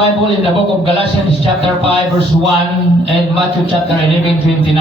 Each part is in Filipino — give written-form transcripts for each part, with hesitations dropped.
Bible in the book of Galatians chapter 5 verse 1 and Matthew chapter 11:29.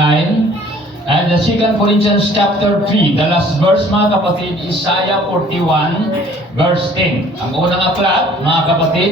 And the 2 Corinthians chapter 3, the last verse mga kapatid, Isaiah 41 verse 10. Ang unang aklat mga kapatid,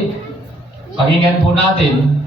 pakinggan po natin.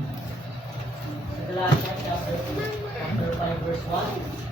Galatians chapter 5 verse 1.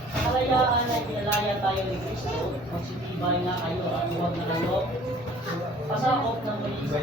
Sa kalayaan ay pinalaya tayo ni Kristo, magsitibay nga kayo at huwag na kayo pasakop ng mali sa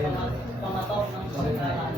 pamatok ng pagkakaan.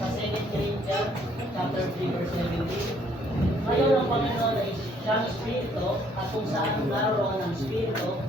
Sa 2 Corinthians chapter 3 verse 17. Ngayon ang Panginoon ay siyang Espiritu, at kung saan naroon ang Espiritu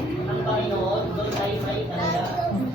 ng Panginoon, doon tayo may kalayaan.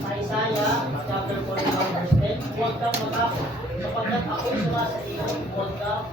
Sa Isaiah chapter 41 verse 10, huwag kang matakot, sapagkat ako'y suma sa iyo, huwag ka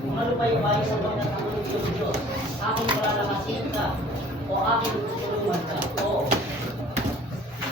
malupaybay sapagkat ako'y iyong Diyos. Aking palalakasin ka, o aking tutulungan ka, o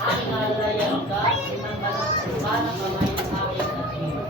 aking alalayan ka, sinang kamay ng aking katino.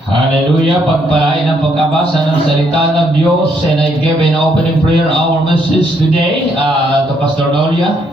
Hallelujah, pagpalain ang pagkabasa ng salita ng Diyos. And I give an opening prayer our message today to Pastor Nolia.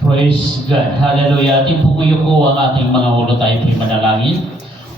Praise God. Hallelujah. Tipukuyo ko ang ating mga ulo, tayo po'y manalangin.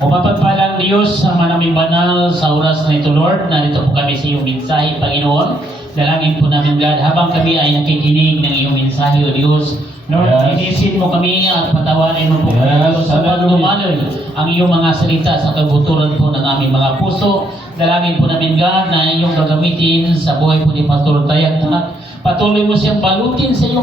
O mapagpalang Diyos ang manaming banal sa oras na ito, Lord. Narito po kami sa iyong mensahe, Panginoon. Dalangin po namin, God, habang kami ay nakikinig ng iyong mensahe, O Diyos. Lord, inisin mo kami at patawarin mo po kami, Diyos, sa pagdumaloy ang iyong mga salita sa kabuturan po ng aming mga puso. Dalangin po namin, God, na iyong gagamitin sa buhay po ni Pastor Tayagta. Patuloy mo siyang balutin sa iyong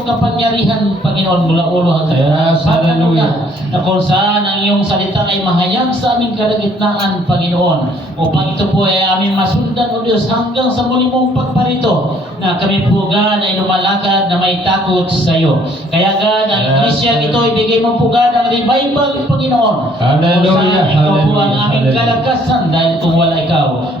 kapangyarihan, Panginoon, mula ulo hanggang hallelujah. Na kung saan ang iyong salita ay mahayag sa aming kalagitnaan, Panginoon, upang ito po ay aming masundan, O Diyos, hanggang sa muli mong pagparito, na kami po, God, ay lumalakad na may takot sa iyo. Kaya, God, ang iglesia ito, ibigay mo po, God, ang revival, Panginoon. Hallelujah. Ikaw po ang aming kalakasan, dahil kung wala ikaw,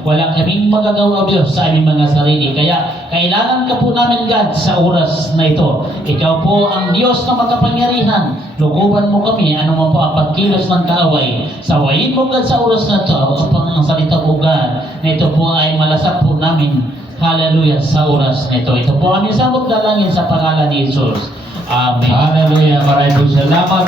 wala kaming magagawa, O Diyos, sa aming mga sarili. Kaya, kailangan ka po namin, God, sa oras na ito. Ikaw po ang Diyos na makapangyarihan. Lukuban mo kami, ano man po ang pagkilos ng kaaway. Sawayin mo, God, sa oras na ito, upang ang salita po, God, na ito po ay malasap po namin. Hallelujah, sa oras na ito. Ito po aming samot dalangin sa pangalan ni Jesus. Amen. Hallelujah. Maraming salamat,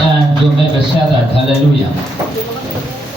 and you may be seated. Hallelujah.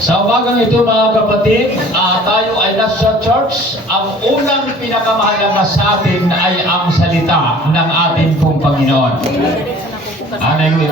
Sa umagang ito mga kapatid, tayo ay nasa church. Ang unang pinakamahalaga sa atin ay ang salita ng ating pong Panginoon. Hallelujah.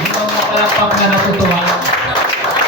Ibang palakpak na natutuwa.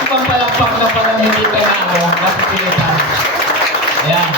Ibang palakpak na panamili ka na ako, kapitilitan. Ayan.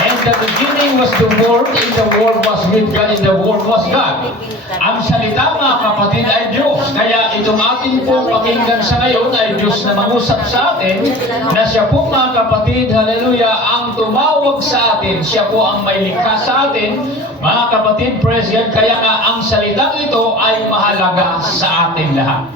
And the beginning was the Word, and the Word was with God, and the Word was God. Ang salita mga kapatid ay Diyos. Kaya itong ating pong pakinggan sa ngayon ay Diyos na mangusap sa atin, na siya po mga kapatid, hallelujah, ang tumawag sa atin. Siya po ang may likha sa atin. Mga kapatid, praise God. Kaya nga ang salitang ito ay mahalaga sa ating lahat.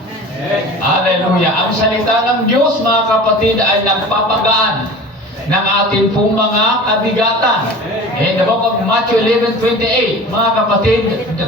Hallelujah. Ang salita ng Diyos mga kapatid ay nagpapagaan ng ating pong mga kabigatan. In the book of Matthew 11:28, mga kapatid,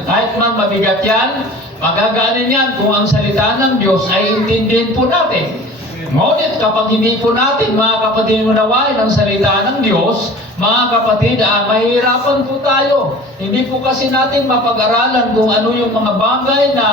kahit man mabigat yan, magagaanin yan kung ang salita ng Diyos ay intindihin po natin. Ngunit kapag hindi po natin, mga kapatid, unawain ang salita ng Diyos, mga kapatid, mahihirapan po tayo. Hindi po kasi natin mapag-aralan kung ano yung mga bagay na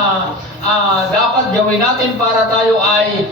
dapat gawin natin para tayo ay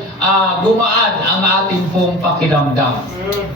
gumaan ang ating pong pakiramdam.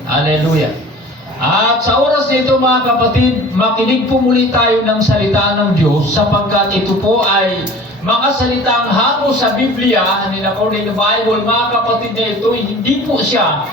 Hallelujah. At sa oras nito mga kapatid, makinig po muli tayo ng salita ng Diyos, sapagkat ito po ay mga salitang hango sa Biblia, and according to the Bible, mga kapatid, na ito, hindi po siya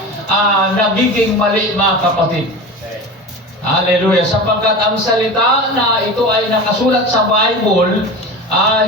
nagiging mali, mga kapatid. Hallelujah. Sapagkat ang salita na ito ay nakasulat sa Bible,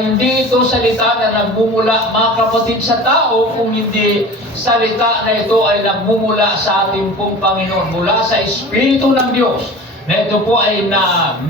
hindi ito salita na nagmumula, mga kapatid, sa tao, kung hindi salita na ito ay nagmumula sa ating pong Panginoon, mula sa Espiritu ng Diyos, na ito po ay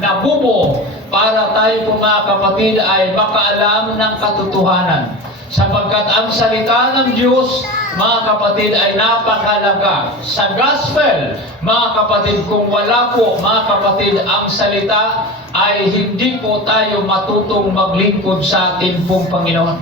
nabubuo para tayo po mga kapatid ay makaalam ng katotohanan. Sapagkat ang salita ng Diyos, mga kapatid, ay napakahalaga. Sa gospel, mga kapatid, kung wala po, mga kapatid, ang salita, ay hindi po tayo matutong maglingkod sa ating pong Panginoon.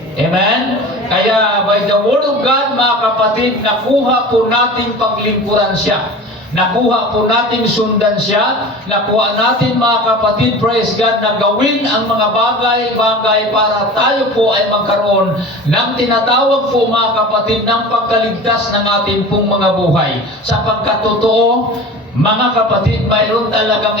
Amen? Kaya by the Word of God, mga kapatid, nakuha po natin paglingkuran siya. Nakuha po natin sundan siya. Nakuha natin, mga kapatid, praise God, na gawin ang mga bagay-bagay para tayo po ay magkaroon ng tinatawag po, mga kapatid, ng pagkaligtas ng ating pong mga buhay. Sapagkat totoo, mga kapatid, mayroon talagang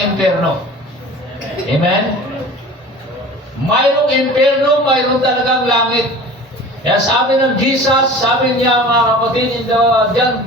impyerno. Amen? Mayroong impyerno, mayroon talagang langit. Kaya sabi ng Jesus, sabi niya, mga kapatid, in the John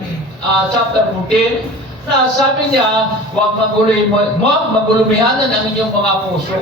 chapter 14, na sabi niya, huwag magulumihanan ang inyong mga puso.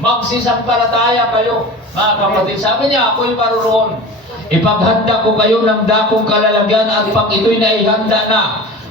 Magsisampalataya kayo, mga kapatid. Sabi niya, ako'y paroroon. Ipaghanda ko kayo ng dakong kalalagyan at pag ito'y naihanda na,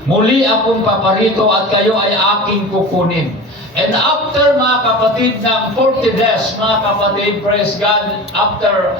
muli akong paparito at kayo ay aking kukunin. And after, mga kapatid, ng 40 days, mga kapatid, praise God, after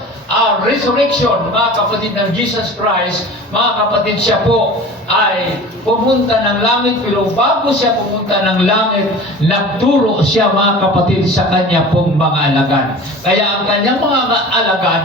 resurrection, mga kapatid ng Jesus Christ, mga kapatid, siya po ay pumunta ng langit, pero bago siya pumunta ng langit, nagturo siya, mga kapatid, sa kanya pong mga alagad. Kaya ang kanyang mga alagad,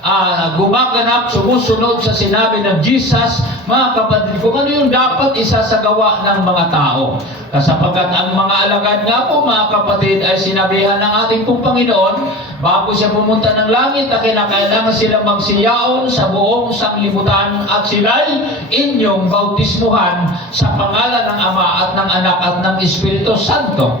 gumaganap, sumusunod sa sinabi ng Jesus, mga kapatid, kung ano yung dapat isasagawa ng mga tao. Sapagkat ang mga alagad nga po, mga kapatid, ay sinabihan ng ating pong Panginoon, bago siya pumunta ng langit, na kinakailangan silang magsiyaon sa buong sanglibutan at sila'y inyong bautismuhan sa pangalan ng Ama at ng Anak at ng Espiritu Santo.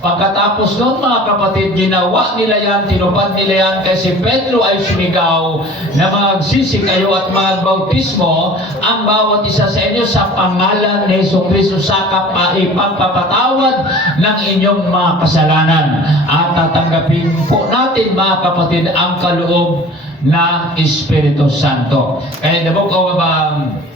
Pagkatapos noon, mga kapatid, ginawa nila yan, tinupad nila yan, kasi Pedro ay sumigaw na magsisi kayo at magbautismo ang bawat isa sa inyo sa pangalan ni Jesucristo sa ipagpapatawad ng inyong mga kasalanan. At tatanggapin po natin, mga kapatid, ang kaloob na Espiritu Santo. Kaya in the book of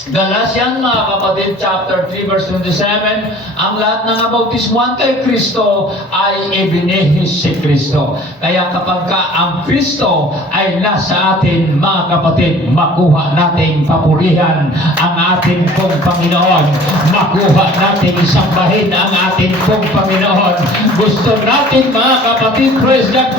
Galatians, mga kapatid, chapter 3, verse 27, ang lahat ng bautismuhan kay Kristo ay ibinihis si Kristo. Kaya kapag ang Kristo ay nasa atin, mga kapatid, makuha nating papurihan ang ating pong Panginoon. Makuha nating sambahin ang ating pong Panginoon. Gusto natin, mga kapatid, praise God,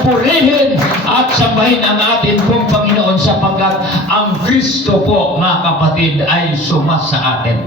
purihin at sambahin ang ating pong Panginoon sapagkat ang Kristo po, mga kapatid, ay sumas sa atin.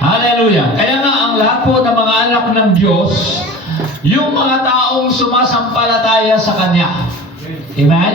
Hallelujah. Kaya nga ang lahat po ng mga anak ng Diyos, yung mga taong sumasampalataya sa Kanya. Amen?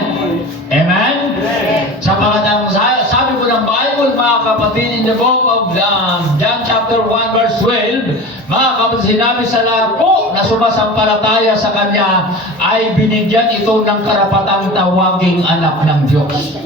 Amen? Sapagkat ang sabi po ng Bible, mga kapatid, in the book of John chapter 1 verse 12, mga kapatid, sinabi sa lahat po na sumasampalataya sa Kanya ay binigyan ito ng karapatang tawaging anak ng Diyos.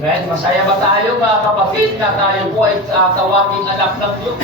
Amen? Masaya ba tayo, mga kapatid, na tayo po ay tawaging anak ng Diyos?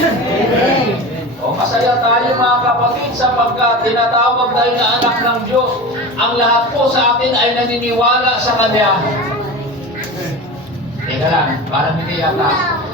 O masaya tayo, mga kapatid, sapagkat tinatawag tayo na anak ng Diyos. Ang lahat po sa atin ay naniniwala sa Kanya. Teka lang, parang hindi yata.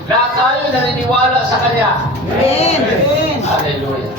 Lahat tayo naniniwala sa Kanya. Amen. Hallelujah.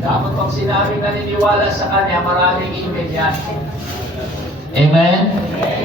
Dapat pag sinabi naniniwala sa Kanya, maraming email yan. Amen?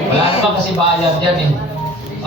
Wala naman kasi bayad yan eh.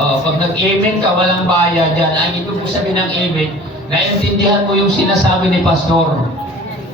Pag nag-amen ka, walang bayad yan. Ang ibig mo sabihin ng amen, naintindihan mo yung sinasabi ni Pastor.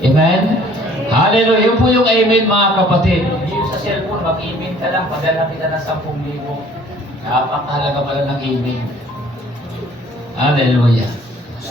Amen? Hallelujah. Yun po yung amen, mga kapatid. Hindi yung sa cellphone, mag-amen ka lang, padala kita ng 10,000. Napakahalaga pala ng amen. Hallelujah.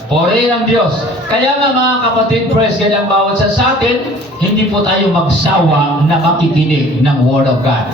Puri ng Diyos. Kaya nga, mga kapatid, praise God, ang bawat sa atin, hindi po tayo magsawa na makikinig ng Word of God.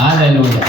Hallelujah.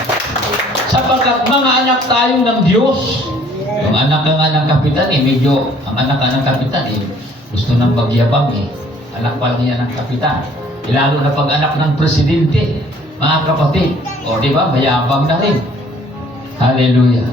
Sapagkat mga anak tayo ng Diyos. Yung anak nga ng kapitan medyo, ang anak ng kapitan gusto nang magyabang anak pa lang yan ng kapitan. Lalo na pag anak ng presidente, mga kapatid. O di ba, mayabang na rin. Hallelujah.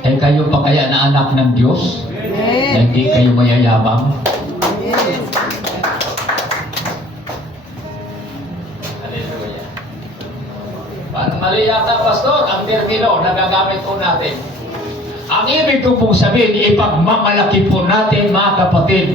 Kayo pa kaya na anak ng Diyos? Na hindi kayo mayayabang? Mali yata, Pastor, ang termino na gagamit po natin. Ang ibig ko pong sabihin, ipagmamalaki po natin, mga kapatid.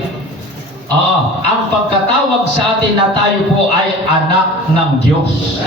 Ang pagkatawag sa atin na tayo po ay anak ng Diyos.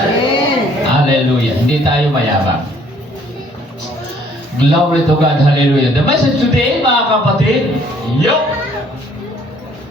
Hallelujah. Hindi tayo mayabang. Glory to God. Hallelujah. The message today, mga kapatid, yoke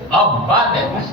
of bondage.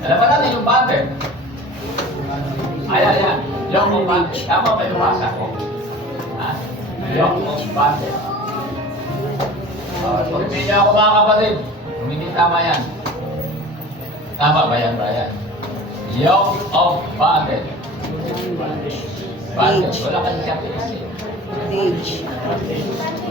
Alam ba natin yung bondage? Ayan. Yoke of bondage. Tama ba yung basa ko? Ha? Yoke of bondage. Pag hindi niya ako mga kapatid, kung hindi tama yan. Tama ba yan, Brian? Yoke of bondage. Bondage. Wala kasi siya pinisi.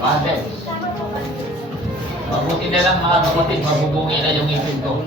Bondage. Mabuti na lang mga kapatid, mabubungi na yung ipin ko.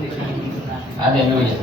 Hallelujah.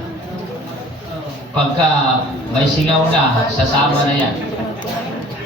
Pagka may singaw na, sasama na yan.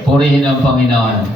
Purihin ang Panginoon.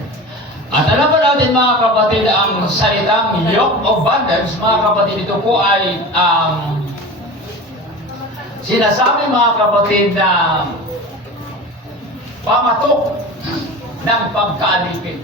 At alam mo natin mga kapatid, ang salitang yoke of bondage, mga kapatid, ito po ay sinasabi mga kapatid na pamatok ng pagkaalipin.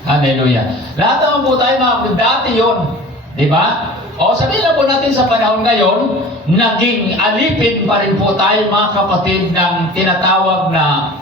Hallelujah. Lahat naman po tayo mga dati yun. Di ba? O sabihin na po natin sa panahon ngayon, naging alipin pa rin po tayo mga kapatid ng tinatawag na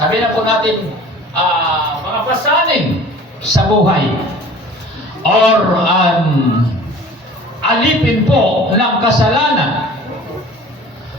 sabihin na po natin mga pasanin sa buhay. Or alipin po ng kasalanan.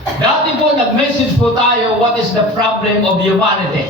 Dati po nag-message po tayo, what is the problem of humanity?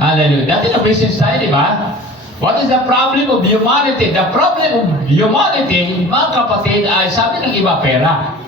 Hallelujah. Dati nag-message tayo, di ba? What is the problem of humanity? The problem of humanity, mga kapatid, ay sabi ng iba pera.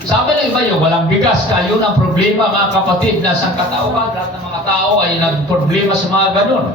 Sabi ng iba yung walang bigas. Yun ang problema mga kapatid na sa katauhan. Lahat ng mga tao ay nagproblema sa mga ganun.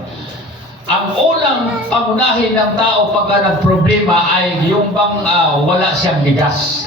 Ang unang pangunahin ng tao pagka nagproblema ay yung bang wala siyang bigas.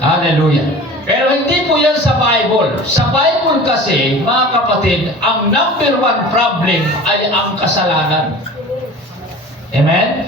Hallelujah. Pero hindi po yan sa Bible. Sa Bible kasi, mga kapatid, ang number one problem ay ang kasalanan. Amen?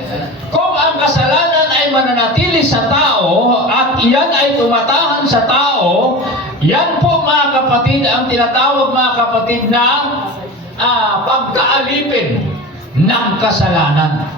Kung ang kasalanan ay mananatili sa tao at iyan ay tumatahan sa tao, yan po mga kapatid ang tinatawag mga kapatid na pagkaalipin ng kasalanan.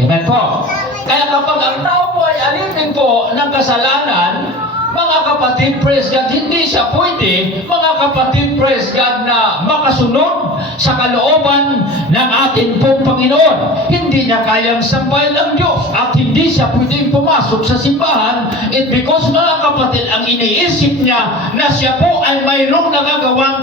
Amen po? Kaya kapag ang tao po ay alipin po ng kasalanan, mga kapatid, praise God, hindi siya pwede, mga kapatid, praise God, na makasunod sa kalooban ng ating pong Panginoon. Hindi niya kayang sambahin ang Diyos at hindi siya pwedeng pumasok sa simbahan. It because, mga kapatid, ang iniisip niya na siya po ay mayroong nagagawang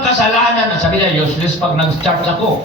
kasalanan. Sabi niya, useless pag nag-church ako.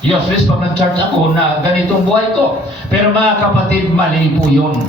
Useless pag nag-church ako na ganitong buhay ko. Pero mga kapatid, mali po yun.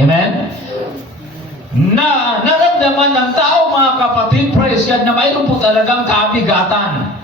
Amen? Na naramdaman ng tao mga kapatid, praise God, na mayroon po talagang kabigatan.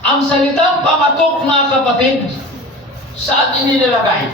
Ang salitang pamatok mga kapatid, saan inilalagay?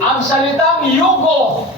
Ang salitang yugo,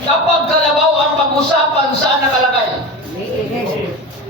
kapag kalabaw ang pag-usapan, saan nakalagay?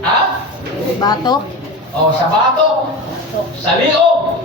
Ha? Bato? O, sa bato? Sa liog?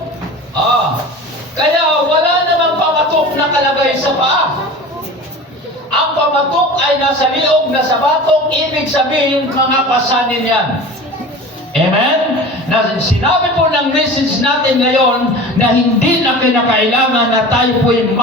Kaya wala namang pamatok na kalagay sa paa. Ang pamatok ay nasa liog, nasa batok, ibig sabihin mga pasanin yan. Amen? Na sinabi po ng message natin ngayon na hindi na kinakailangan na tayo po'y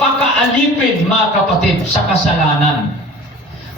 pakaalipin mga kapatid sa kasalanan.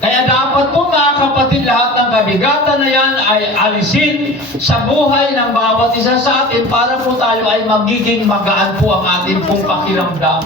Kaya dapat po mga kapatid, lahat ng kabigatan na yan ay alisin sa buhay ng bawat isa sa atin para po tayo ay magiging magaan po ang ating pong pakiramdam.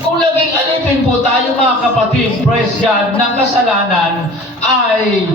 Kung laging alipin po tayo mga kapatid, praise God, ng kasalanan ay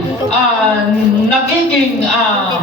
nagiging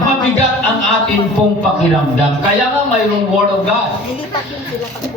mabigat ang ating pong pakiramdam. Kaya nga mayroong Word of God.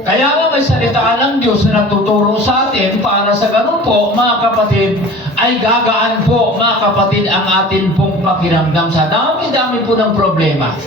Kaya nga may salita ng Diyos na nagtuturo sa atin para sa ganun po, mga kapatid, ay gagaan po, mga kapatid, ang ating pong pakiramdam sa dami-dami po ng problema.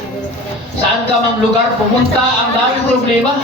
Saan ka mang lugar pumunta, ang daming problema.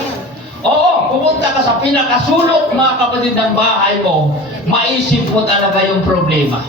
Oo, pumunta ka sa pinakasulok, mga kapatid, ng bahay mo, maisip mo talaga yung problema.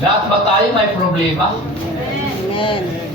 Lahat ba tayo may problema? Amen.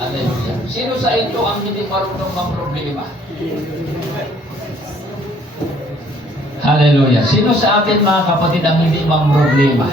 Hallelujah. Sino sa inyo ang hindi marunong ng problema? Hallelujah. Sino sa atin mga kapatid ang hindi mang problema?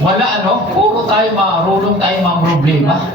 Wala puro tayo marunong tayo mang problema.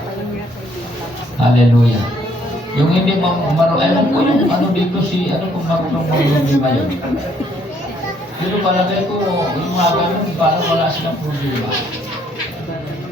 Hallelujah. Yung hindi marunong, alam ko yung dito kung marunong problema yun. Pero palagay ko, yung mga ganun, parang wala silang problema.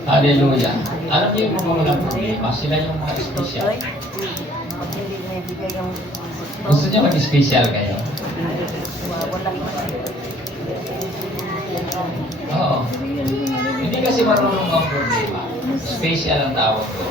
Hallelujah. Alam niyo yung mga walang problema, sila yung mga espesyal. Gusto niyo mag-special kayo? Oo. Hindi kasi marunong ang problema. Special ang tawag ko.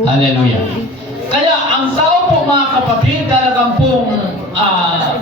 Hallelujah. Kaya ang tao po mga kapatid, talagang pong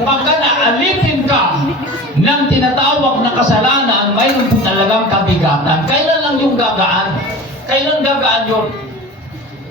pagka naalitin ka ng tinatawag na kasalanan, mayroon po talagang kabigatan. Kailan lang yung gagaan? Kailan gagaan yun?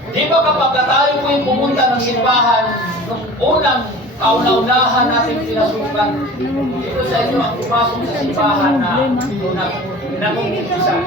Di ba kapag tayo po yung pumunta ng simbahan, nung unang kauna-unahan natin pinasukan, dito sa inyo ang pumasok sa simbahan na nangungumpisan.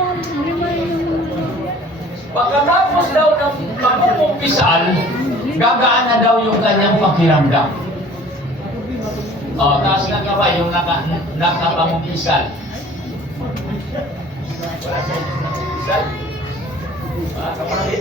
Pagkatapos daw ng pangungumpisan, gagaan na daw yung kanyang pakiramdam. Taas na kamay yung nakapangumpisan. Wala sa inyo nakapangumpisan? Mga kapatid.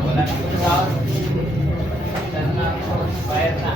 Wala na sound. Bayar na.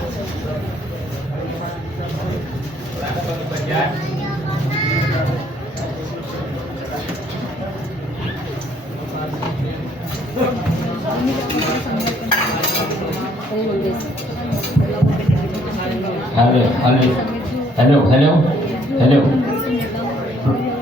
Wala na bang iba dyan? Hello.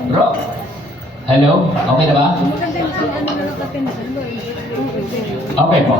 Bro. Hello. Okay na ba? Okay po.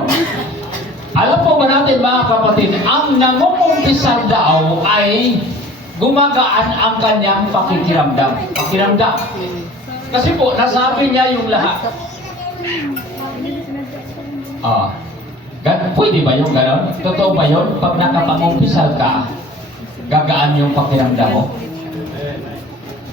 Alam po ba natin mga kapatid, ang nangungumpisan daw ay gumagaan ang kanyang pakikiramdam. Kasi po, nasabi niya yung lahat. Pwede ba yung gano'n? Totoo ba yun? Pag nakapangumpisal ka, gagaan yung pakiramdam mo?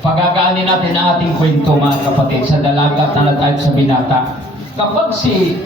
Pagagaanin natin ang ating kwento mga kapatid sa dalaga at tayo sa binata. Kapag si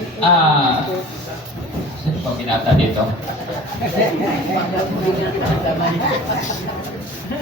sino pa binata dito?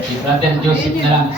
Si Brother Joseph na lang.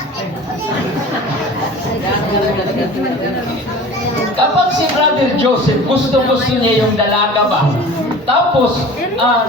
Kapag si Brother Joseph gusto niya yung dalaga ba? Tapos,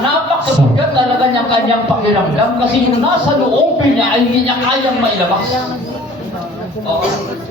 napakabigat talaga niya kanyang pakiramdam kasi yung nasa loob niya ay hindi niya kayang mailabas.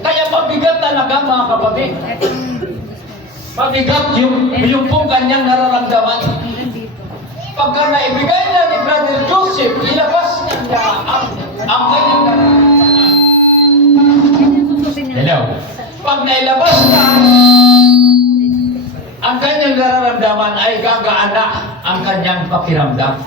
Kaya mabigat talaga mga kapatid. Mabigat yung pong kanyang nararamdaman. Pagka naibigay na ni Brother Joseph, ilabas niya ang kanyang nararamdaman. Hello? Pag nailabas na ang kanyang nararamdaman ay gagaan na ang kanyang pakiramdam.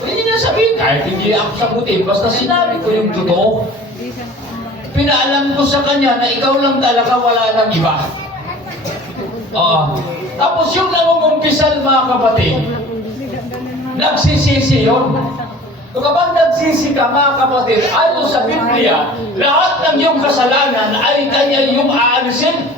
Hindi na sabihin, kahit hindi ako sagutin, basta sinabi ko yung totoo. Pinaalam ko sa kanya na ikaw lang talaga, wala nang iba. Tapos yung nangungumpisal mga kapatid, nagsisisi yun. So kapag nagsisi ka mga kapatid, ayon sa Biblia, lahat ng iyong kasalanan ay kanya yung aalisin.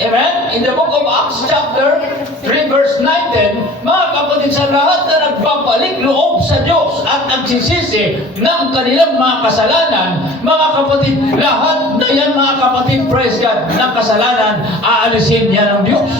Amen? In the book of Acts chapter 3 verse 19, mga kapatid, sa lahat na nagbabalik loob sa Diyos at nagsisisi ng kanilang mga kasalanan, mga kapatid, lahat na yan mga kapatid, praise God, ng kasalanan, aalisin niya ng Diyos.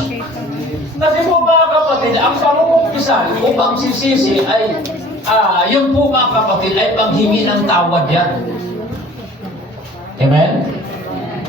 Kasi po mga kapatid, ang pangungumpisan o pagsisisi ay, yun po mga kapatid, ay paghingi ng tawad yan. Amen?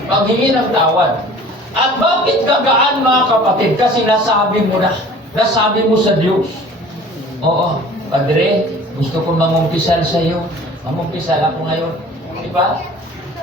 Paghingi ng tawad. At bakit gagaan mga kapatid? Kasi nasabi mo na. Nasabi mo sa Diyos. Oo, Padre, gusto kong mangumpisal sa iyo. Mangumpisal ako ngayon. Di ba?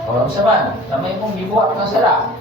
O, saban, kamay mong gibuhat ng sala.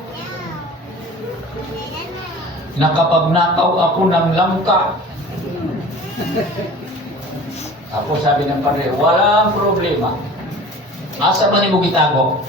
Nakapagnakaw ako ng langka. Ako sabi ng Padre, walang problema. Asa man mo gitago?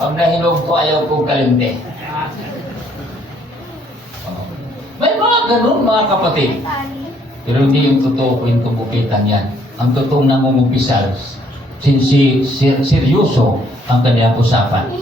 Pag nahinog ko, ayaw kong kalinte. May mga ganun mga kapatid. Pero hindi yung totoo kwento bukitan yan. Ang totoong nangungumpisal, seryoso ang kanyang usapan.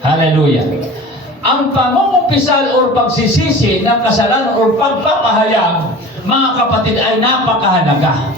Hallelujah. Ang pangungumpisal o pagsisisi ng kasalanan o pagpapahayag, mga kapatid, ay napakahalaga.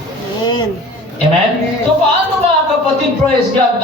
Amen? So paano mga kapatid, praise God,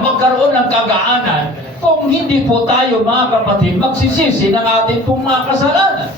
magkaroon ng kagaanan kung hindi po tayo mga kapatid magsisisi ng ating pong mga kasalanan?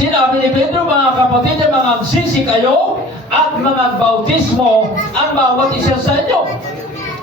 Sinabi ni Pedro, mga kapatid, na magsisi kayo at magbautismo ang bawat isa sa inyo.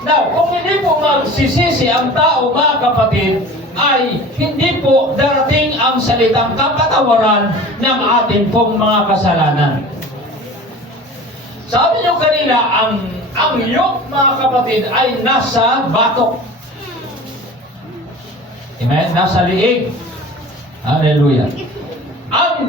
Now, kung hindi po magsisisi ang tao, mga kapatid, ay hindi po darating ang salitang kapatawaran ng ating pong mga kasalanan. Sabi niyo kanina, ang yoke, mga kapatid, ay nasa batok. Amen? Nasa liig. Hallelujah. Ang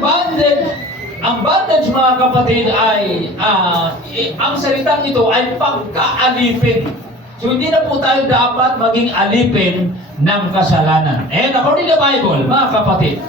bondage, mga kapatid, ay ang salitang ito ay pagkaalipin. So hindi na po tayo dapat maging alipin ng kasalanan. And according to the Bible, mga kapatid,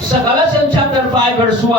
sa Galatians chapter 5 verse 1,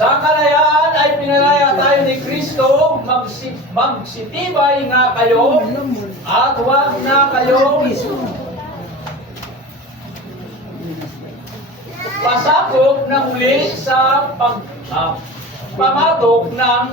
sa kalayaan ay pinalaya tayo ni Kristo, magsitibay nga kayo at huwag na kayo pasakop na muli sa pamatok ng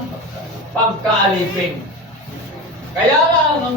pagkaalipin. Kaya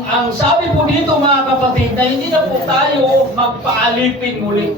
ang sabi po dito, mga kapatid, na hindi na po tayo magpaalipin muli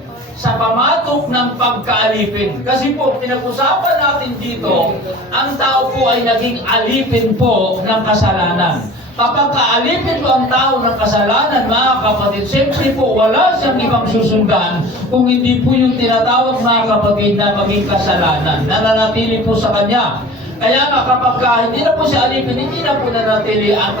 sa pamatok ng pagkaalipin. Kasi po, pinag-usapan natin dito, ang tao po ay naging alipin po ng kasalanan. Kapag kaalipin po ang tao ng kasalanan, mga kapatid, siyempre po wala siyang ibang susundan kung hindi po yung tinatawag, mga kapatid, na maging kasalanan. Nananatili po sa kanya. Kaya nga kapag hindi na po siya alipin, hindi na po nanatili ang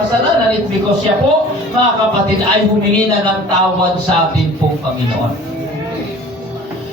kasalanan. It's because siya po, mga kapatid, ay humingi na ng tawad sa ating pong Panginoon.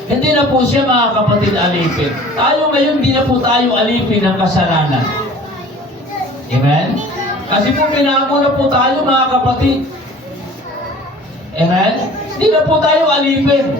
Hindi na po siya, mga kapatid, alipin. Tayo ngayon, hindi na po tayo alipin ng kasalanan. Amen? Kasi po, pinago na po tayo, mga kapatid. Amen? Hindi na po tayo alipin.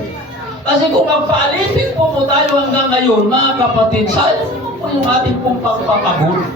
Kasi kung magpaalipin po tayo hanggang ngayon, mga kapatid, sayang po yung ating pong pagpapagod.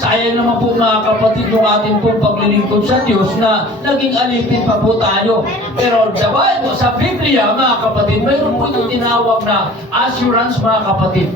Sayang naman po, mga kapatid, yung ating pong paglilingkod sa Diyos na naging alipin pa po tayo. Pero sa Biblia, mga kapatid, mayroon po yung tinawag na assurance, mga kapatid.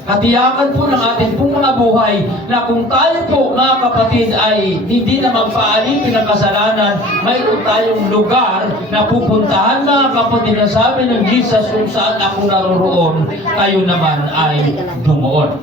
Katiyakan po ng ating pong mga buhay na kung tayo po, mga kapatid, ay hindi na magpaalipin ng kasalanan, mayroon tayong lugar na pupuntahan, mga kapatid, na sabi ng Jesus, kung saan ako naroroon, kayo naman ay dumuon.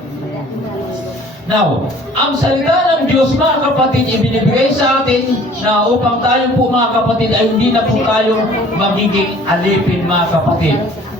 Now, ang salita ng Diyos, mga kapatid, ibinibigay sa atin na upang tayo po, mga kapatid, ay hindi na po tayo magiging alipin, mga kapatid,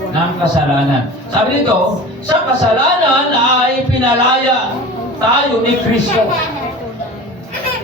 ng kasalanan. Sabi nito, sa kasalanan ay pinalaya tayo ni Kristo.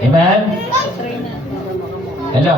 Amen? Hello?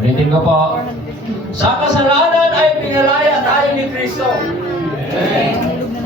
Ulitin ko po. Sa kasalanan ay pinalaya tayo ni Kristo.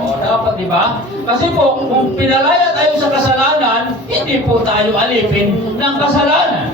O, dapat, di ba? Kasi po, kung pinalaya tayo sa kasalanan, hindi po tayo alipin ng kasalanan.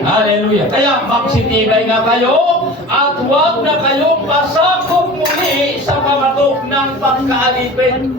Hallelujah. Kaya magsitibay nga kayo at huwag na kayong pasakop muli sa pamatok ng pagkaalipin.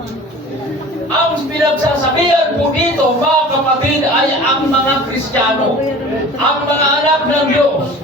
Ang pinagsasabihan po dito, mga kapatid, ay ang mga Kristiyano, ang mga anak ng Diyos.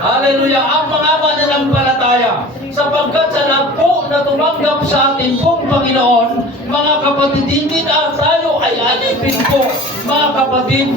Hallelujah! Ang mga mananampalataya. Sapagkat sa lahat po na tumanggap sa ating pong Panginoon, mga kapatid, hindi na tayo ay alipin po, mga kapatid,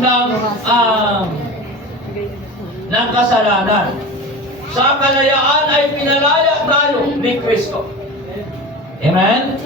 ng kasalanan. Sa kalayaan ay pinalaya tayo ni Kristo. Amen?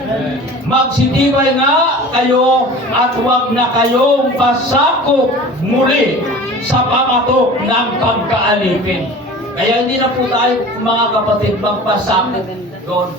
Magsitibay nga kayo at huwag na kayong pasakop muli sa pamatok ng pagkaalipin. Kaya hindi na po tayo, mga kapatid, magpasakop doon.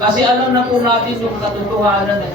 Kasi alam na po natin yung katotohanan.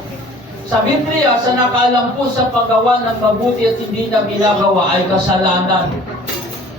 Sa Biblia, sa nakaalam po sa paggawa ng mabuti at hindi na ginagawa ay kasalanan.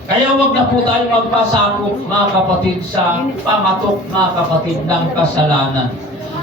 Kaya wag na po tayo magpasakop, mga kapatid, sa pamatok, mga kapatid, ng kasalanan.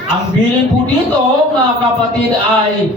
Ang bilin po dito, mga kapatid, ay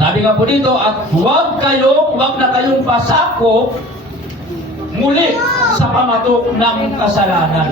sabi nga po dito, at huwag na kayong pasakop muli sa pamatok ng kasalanan.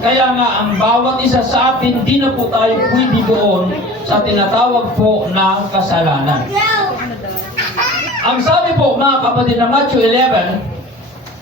Kaya nga, ang bawat isa sa atin, di na po tayo pwede doon sa tinatawag po na kasalanan. Ang sabi po, mga kapatid, na Matthew 11,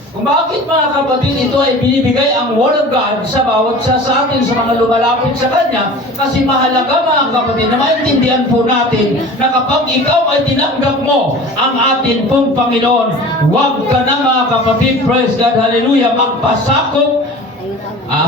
Kung bakit mga kapatid ito ay binibigay ang Word of God sa bawat sa atin, sa mga lumalapit sa Kanya, kasi mahalaga mga kapatid na maintindihan po natin na kapag ikaw ay tinanggap mo ang atin pong Panginoon, huwag ka na mga kapatid, praise God, hallelujah, magpasakop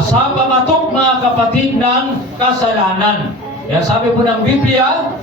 sa pamatok mga kapatid ng kasalanan. Kaya sabi po ng Biblia,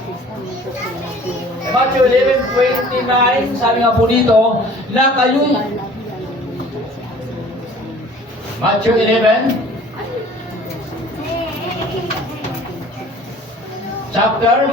Matthew 11:29, sabi nga po dito, na kayo, Matthew 11, chapter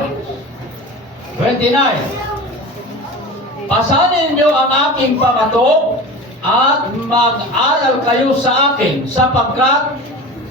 29. Pasanin niyo ang aking pamatok at mag-aral kayo sa akin, sapagkat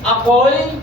ako'y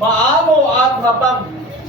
maamo at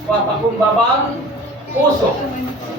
mapakumbabang puso,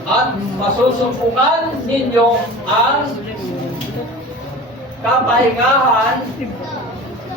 at masusumpungan ninyo ang kapahingahan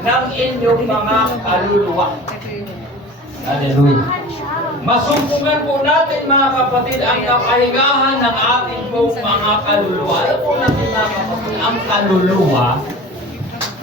ng inyong mga kaluluwa. Hallelujah. Masumpungan po natin mga kapatid ang kapahingahan ng ating pong mga kaluluwa. Alam po natin mga kapatid, ang kaluluwa,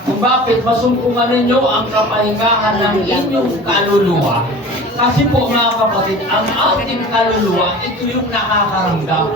kung bakit masumpungan ninyo ang kapahingahan ng inyong kaluluwa. Kasi po mga kapatid, ang ating kaluluwa, ito yung nakakaramdam.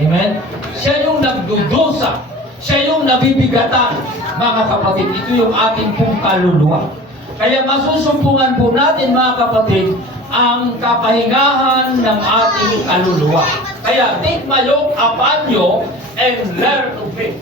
Amen? Siya yung nagdudusa. Siya yung nabibigatan. Mga kapatid, ito yung ating pong kaluluwa. Kaya masusumpungan po natin mga kapatid ang kapahingahan ng ating kaluluwa. Kaya take my yoke upon you and learn of me.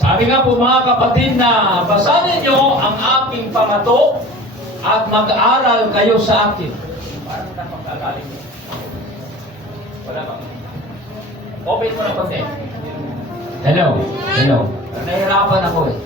Sabi nga po mga kapatid na basahin nyo ang aking pamatok at mag-aral kayo sa akin. Parang napagkagaling. Wala ba? Open mo na konti. Hello. Hello. Nahihirapan ako eh.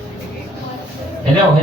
Hello.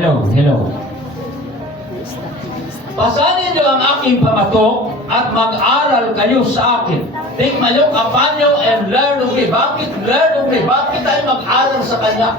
Basahin niyo ang aking pamatok at mag-aral kayo sa akin. Take my yoke upon you and learn of me. Bakit learn of me? Bakit tayo mag-aral sa Kanya?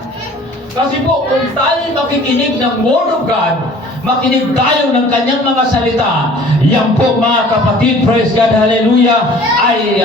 Kasi po, kung tayo makikinig ng Word of God, makinig tayo ng Kanyang mga salita, yan po mga kapatid, praise God, hallelujah, ay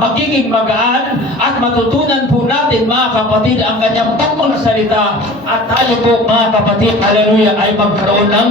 magiging magaan at matutunan po natin mga kapatid ang Kanyang mga salita at tayo po mga kapatid, hallelujah, ay magkaroon ng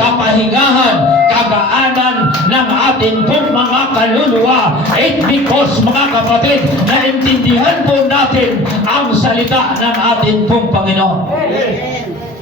kapahingahan, kagaanan ng ating pong mga kaluluwa. It's because mga kapatid, naintindihan po natin ang salita ng ating pong Panginoon.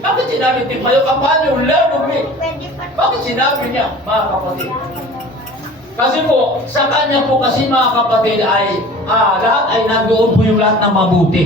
Bakit sinabi tayo, kapano learn of me? Bakit sinabi niya, mga kapatid? Kasi po, sa Kanya po kasi mga kapatid ay lahat ay nandoon po yung lahat ng mabuti.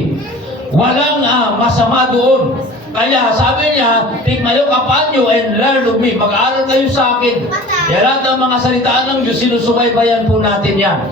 Walang masama doon. Kaya sabi niya, take my yoke upon you and learn of me. Mag-aaral kayo sa akin. Kaya lahat ng mga salitaan ng Diyos, sinusubaybayan po natin yan.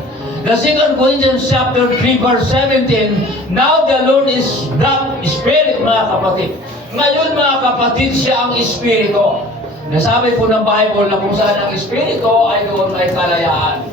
The 2 Corinthians chapter 3 verse 17, now the Lord is the Spirit, mga kapatid. Ngayon mga kapatid, siya ang Espiritu. Nasabi po ng Bible na kung saan ang Espiritu ay doon may kalayaan.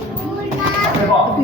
Sabi mo?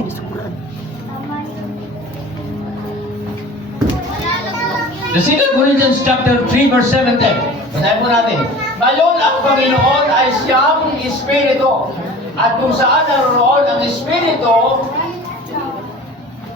The 2 Corinthians chapter 3 verse 17. Basahin po natin. Ngayon ang Panginoon ay siyang Espiritu. At kung saan naroon ang Espiritu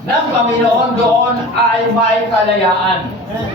ng Panginoon, doon ay may kalayaan.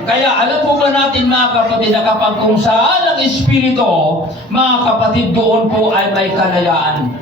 Kaya alam po ba natin mga kapatid na kapag kung saan ang Espiritu, mga kapatid, doon po ay may kalayaan.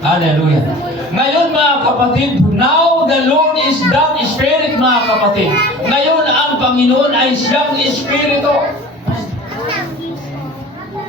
Hallelujah. Ngayon mga kapatid, now the Lord is that Spirit, mga kapatid. Ngayon ang Panginoon ay siyang Espiritu.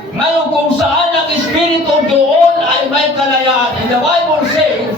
Ngayon kung saan ang Espiritu, doon ay may kalayaan. And the Bible says,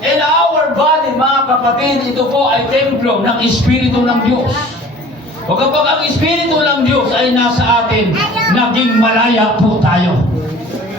in our body, mga kapatid, ito po ay templo ng Espiritu ng Diyos. O kapag ang Espiritu ng Diyos ay nasa atin, naging malaya po tayo.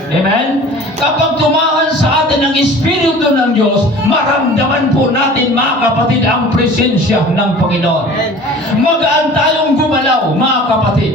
Amen? Kapag tumahan sa atin ang Espiritu ng Diyos, maramdaman po natin, mga kapatid, ang presensya ng Panginoon. Magaan tayong gumalaw, mga kapatid.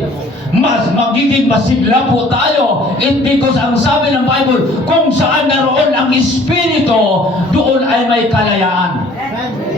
Mas magiging masigla po tayo. Because ang sabi ng Bible, kung saan naroon ang Espiritu, doon ay may kalayaan.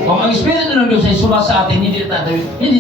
Kung ang Espiritu ng Diyos ay suma sa atin, hindi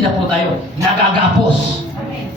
na po tayo nagagapos.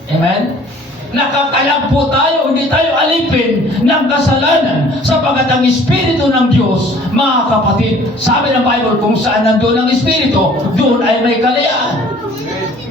Amen? Nakakalag po tayo, hindi tayo alipin ng kasalanan sapagkat ang Espiritu ng Diyos, mga kapatid, sabi ng Bible, kung saan nandun ang Espiritu, doon ay may kalayaan.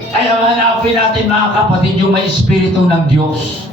Kaya hanapin natin, mga kapatid, yung may Espiritu ng Diyos.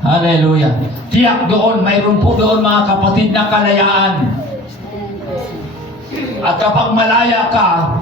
Hallelujah. Tiyak doon, mayroon po doon, mga kapatid, na kalayaan. At kapag malaya ka,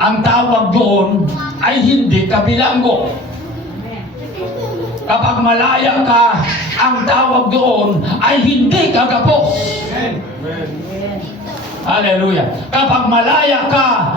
ang tawag doon ay hindi ka bilanggo. Kapag malaya ka, ang tawag doon ay hindi ka gapos. Hallelujah. Kapag malaya ka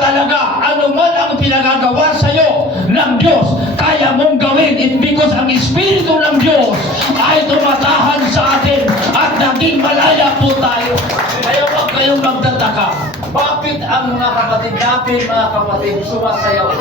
talaga. Ano man ang pinagagawa sa iyo ng Diyos, kaya mong gawin. It because ang Espiritu ng Diyos ay tumatahan sa atin at naging malaya po tayo. Kaya huwag kayong magtataka. Bakit ang mga kapatid natin, mga kapatid, sumasayaw?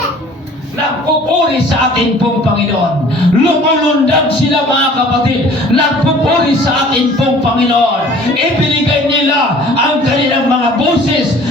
Nagpupuri sa ating pong Panginoon. Lumulundag sila, mga kapatid. Nagpupuri sa ating pong Panginoon. Ibinigay nila ang kanilang mga boses.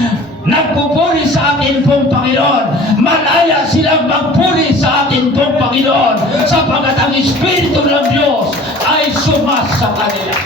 Nagpupuri sa ating pong Panginoon. Malaya silang magpuri sa ating pong Panginoon sapagkat ang Espiritu ng Diyos ay sumasa kanila.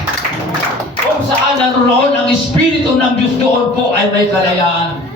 Kung saan naroon ang Espiritu ng Diyos, doon po ay may kalayaan.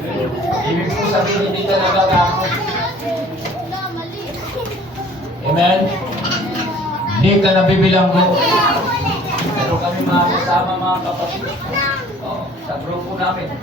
Ibig po sabihin, hindi ka nagagapos. Amen? Hindi ka nabibilang mo. Pero kami mga kasama, mga kapatid. Sa grupo namin.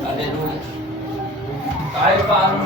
Hallelujah. Kahit pa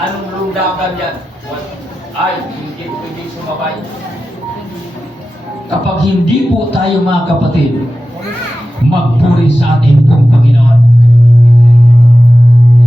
anong lundagan yan, ay hindi sumabay. Kapag hindi po tayo, mga kapatid, magpuri sa ating pong Panginoon.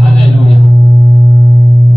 Hallelujah.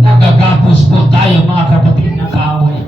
Nagagapos po tayo, mga kapatid, ng kaaway.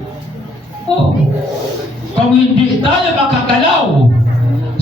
Kung hindi tayo makagalaw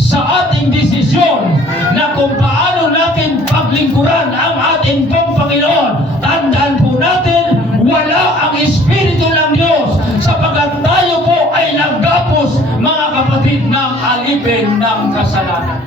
sa ating desisyon na kung paano natin paglingkuran ang ating pong Panginoon, tandaan po natin, wala ang Espiritu ng Diyos sapagkat tayo po ay naggapos, mga kapatid, ng alipin ng kasalanan.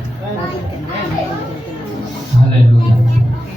Hallelujah.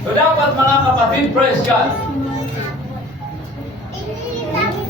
So dapat, mga kapatid, praise God,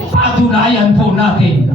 patunayan po natin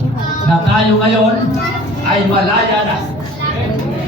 na tayo ngayon ay malaya na.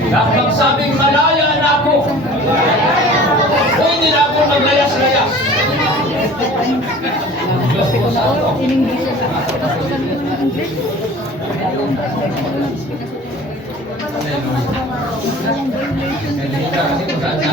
At magsabing malaya na ako. Hindi na ako maglayas-layas. Diyos ko sa ako.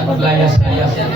Maglayas-layas yan.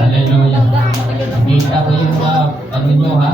Hallelujah. Kita ko yung ano nyo, ha?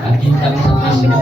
At kita ko sa Kristo.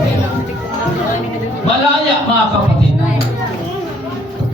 Malaya, mga kapatid.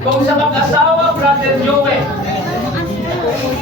Kung sa mag-asawa, Brother Joey,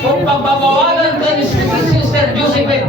kung pagbabawalan ka ni Sister Josephine,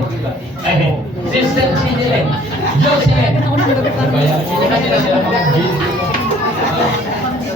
Sister Josephine,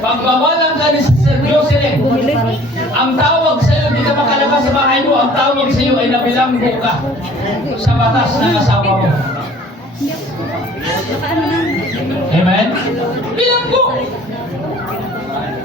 pagbawalan ka ni Sister Josephine, ang tawag sa iyo, hindi ka makalabas sa bahay mo, ang tawag sa iyo ay nabilanggo ka sa batas ng asawa mo. Amen? Bilanggo.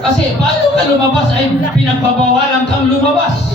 Kasi paano ka lumabas ay pinagbabawalan kang lumabas.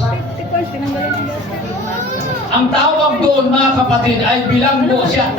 Ang tawag doon, mga kapatid, ay bilanggo siya.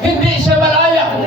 Hindi siya malaya.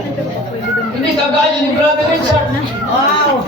Hindi kagaya ni Brother Richard. Wow!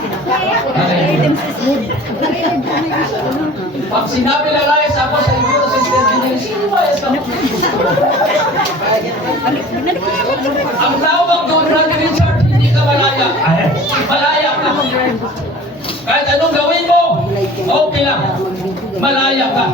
Pag sinabi na layas ako sa libro, Sister Denise, sino layas ako? Ang tawag doon, Brother Richard, hindi ka malaya. Malaya ka. Kahit anong gawin mo, okay lang. Malaya ka.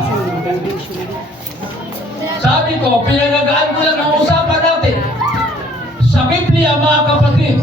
Sabi ko, pinagagaan ko lang ang usapan natin. Sa Biblia, mga kapatid.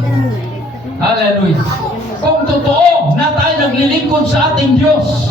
Hallelujah. Kung totoo na tayo naglilingkod sa ating Diyos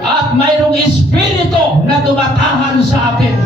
at mayroong Espiritu na tumatahan sa atin,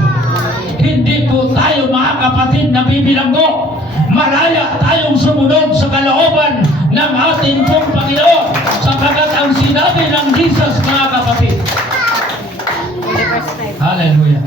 hindi po tayo, mga kapatid, nabibilanggo. Malaya tayong sumunod sa kalooban ng ating pong Panginoon sapagkat ang sinabi ng Jesus, mga kapatid. Hallelujah.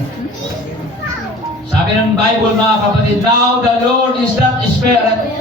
Sabi ng Bible, mga kapatid, now the Lord is that Spirit.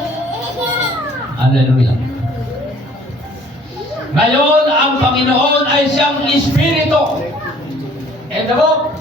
Hallelujah. Ngayon, ang Panginoon ay siyang Espiritu. And the book,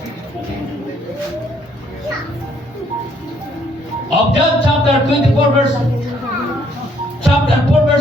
of John chapter 4 verse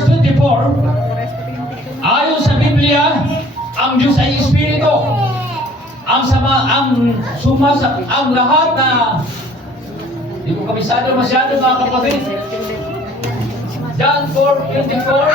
24, ayon sa Biblia, ang Diyos ay Espiritu. Ang lahat na hindi ko kabisado masyado mga kapatid. John 4:24,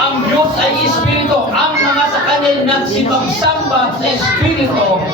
ang Diyos ay Espiritu. Ang mga sa Kanya nagsipagsamba sa Espiritu.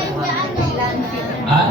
Ha?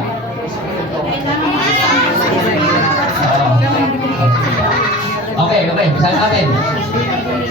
Okay, basahin natin.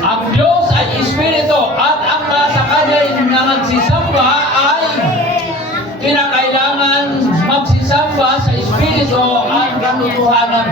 Ang Diyos ay Espiritu at ang mga sa Kanya na nagsisamba ay kinakailangan magsisamba sa Espiritu at katotohanan.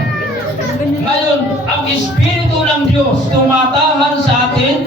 Ngayon, ang Espiritu ng Diyos tumatahan sa atin,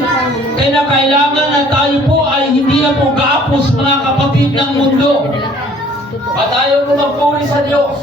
kaya kailangan na tayo po ay hindi na po gaapos mga kapatid ng mundo. At ayaw mo magpuri sa Diyos.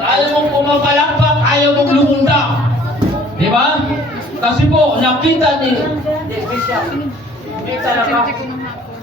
Ayaw mong pumapalakpak, ayaw mong lumunda. Di ba? Kasi po, nakita ni Bishop, hindi talaga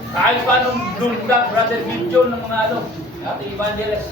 kahit pa nung lumunda, Brother Gideon ng mga ating evangelist.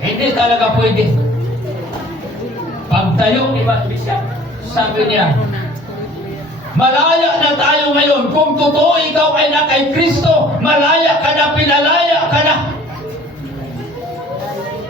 Hindi talaga pwede. Pagtayo ni Bishop, sabi niya, malaya na tayo ngayon. Kung totoo ikaw ay na kay Kristo, malaya ka na, pinalaya ka na.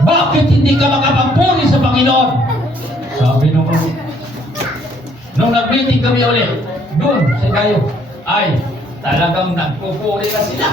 Bakit hindi ka makapagpuri sa Panginoon? Sabi nung nag-meeting kami ulit, doon sa kayo, ay talagang nagpupuri na sila.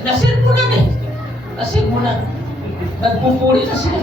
Nasirmunan eh. Nasirmunan. Nagpupuri na sila.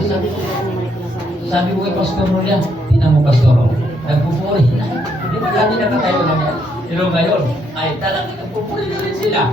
Sabi ko kay Pastor Rolia, tingnan mo Pastor, nagpupuri na. Di ba dati nakatayo lang yan? Pero ngayon, ay talagang nagpupuri na rin sila.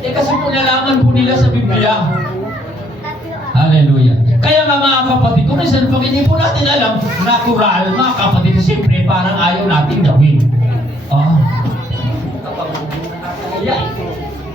Eh kasi po nalaman po nila sa Biblia. Hallelujah. Kaya nga mga kapatid, kung minsan pag hindi po natin alam, natural mga kapatid, siyempre parang ayaw natin gawin. Kapag nakakahiya.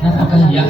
Nakakahiya.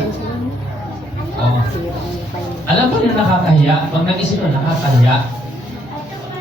Alam mo yung nakakahiya? Pag nag-isip mo, nakakahiya.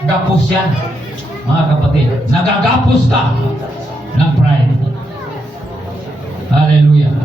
Gapos yan, mga kapatid. Nagagapos ka ng pride. Hallelujah.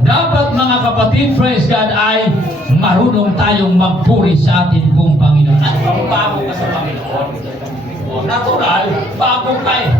Dapat mga kapatid, praise God, ay marunong tayong magpuri sa atin pong Panginoon. At kung bago ka sa Panginoon, natural, bago ka eh.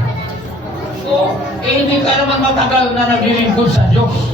Hindi ka naman matagal na naglilingkod sa Diyos.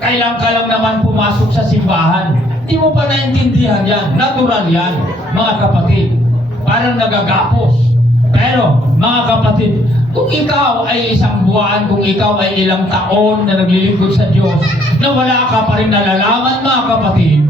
Kailan ka lang naman pumasok sa simbahan. Hindi mo pa naintindihan yan. Natural yan, mga kapatid. Parang nagagapos. Pero, mga kapatid, kung ikaw ay isang buwan, kung ikaw ay ilang taon na naglilingkod sa Diyos, na wala ka pa rin nalalaman, mga kapatid,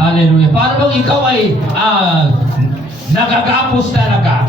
hallelujah, parang ikaw ay nagagapos talaga,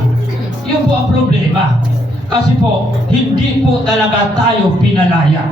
yun po ang problema. Kasi po, hindi po talaga tayo pinalaya.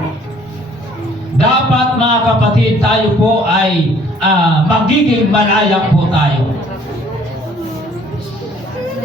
Dapat, mga kapatid, tayo po ay magiging malaya po tayo.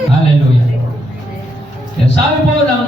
Hallelujah. Yan, sabi po ng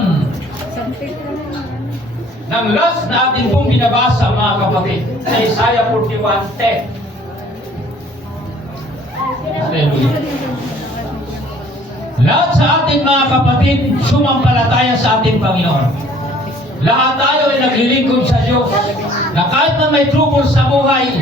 last na ating pong binabasa, mga kapatid, sa Isaiah 41:10. Hallelujah. Lahat sa ating mga kapatid, sumampalataya sa ating Panginoon. Lahat tayo ay naglilingkod sa Diyos. Na kahit man may trouble sa buhay,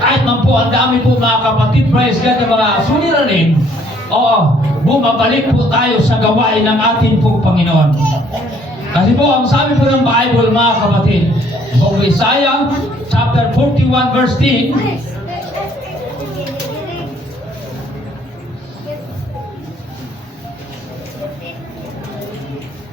kahit man po ang dami po mga kapatid, praise God, ng mga suliranin, bumabalik po tayo sa gawain ng ating pong Panginoon. Kasi po, ang sabi po ng Bible, mga kapatid, Isaiah chapter 41 verse 10,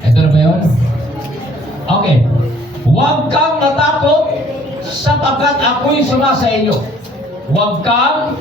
ito na ba yun? Okay. Huwag kang matakot sapagkat ako'y sumasa iyo. Huwag kang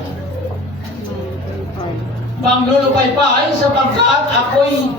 manglulupaypay sapagkat ako'y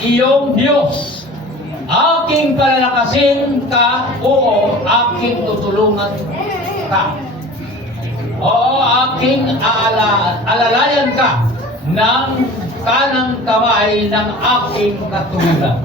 iyong Diyos. Aking palalakasin ka, aking tutulungan ka. Aking alalayan ka ng kanang kamay ng aking katulad.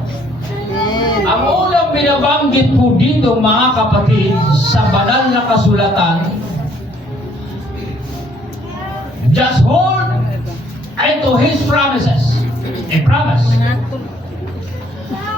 Ang unang binabanggit po dito, mga kapatid, sa banal na kasulatan, just hold into His promises. A promise.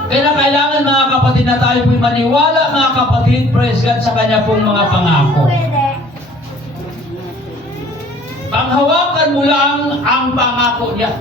Kaya kailangan, mga kapatid, na tayo po'y maniwala, mga kapatid, praise God, sa Kanya pong mga pangako. Panghawakan mo lang ang pangako niya.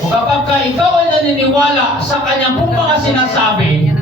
Kung kapag ka ikaw ay naniniwala sa kanyang pong mga sinasabi,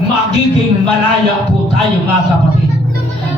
magiging malaya po tayo mga kapatid.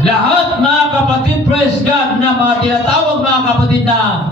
Lahat mga kapatid, praise God, na mga tinatawag mga kapatid na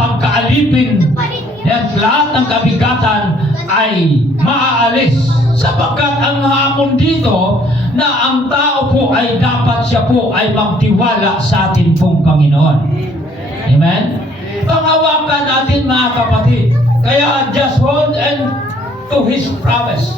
pagkaalipin at lahat ng kabigatan ay maaalis. Sapagkat ang hamon dito na ang tao po ay dapat siya po ay magtiwala sa ating pong Panginoon. Amen? Panghawakan natin mga kapatid. Kaya just hold and to His promise.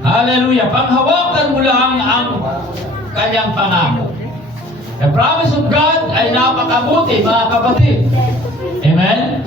Hallelujah. Panghawakan mo lang ang kanyang pangako. The promise of God ay napakabuti mga kapatid. Amen?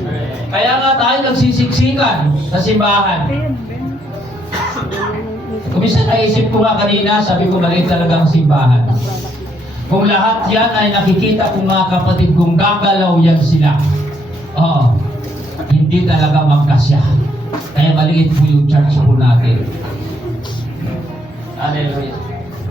Kaya nga tayo nagsisiksikan sa simbahan. Kumisa naisip ko nga kanina, sabi ko maliit talaga ang simbahan. Kung lahat yan ay nakikita kong mga kapatid, kung gagalaw yan sila, hindi talaga magkasya. Kaya maliit po yung church po natin. Hallelujah.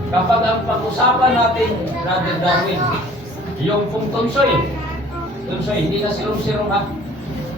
Kapag ang pag-usapan natin, Brother Darwin, yung pong tunsoy, hindi na sirong-sirong ha,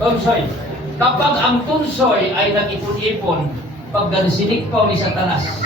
tunsoy. Kapag ang tunsoy ay nag-ipon-ipon, pag gansinik pa ni Satanas,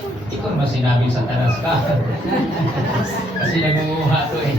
hindi ko naman sinabi Satanas ka. Kasi nangunguha to eh.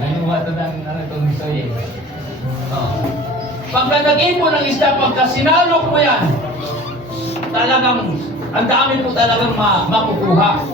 Nangunguha to ng tunsoy eh. Pagka nag-ipon ng isda, pagka sinalok mo yan, talagang, ang dami po talagang makukuha.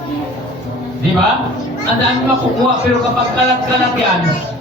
Di ba? Ang dami makukuha, pero kapag kalat-kalat yan,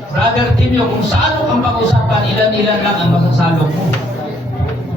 Brother Timio, kung saan ang pag-usapan, ilan-ilan lang ang masasalok mo.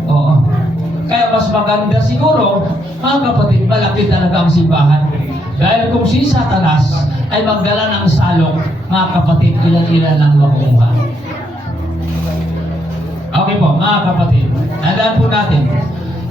Oo. Kaya mas maganda siguro, mga kapatid, malaki talaga ang simbahan. Dahil kung si Satanas ay magdala ng salok, mga kapatid, ilan-ilan lang makukuha. Okay po, mga kapatid, tandaan po natin,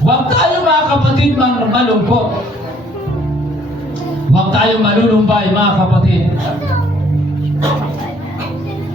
huwag tayo mga kapatid malungkot. Huwag tayo malulumbay mga kapatid.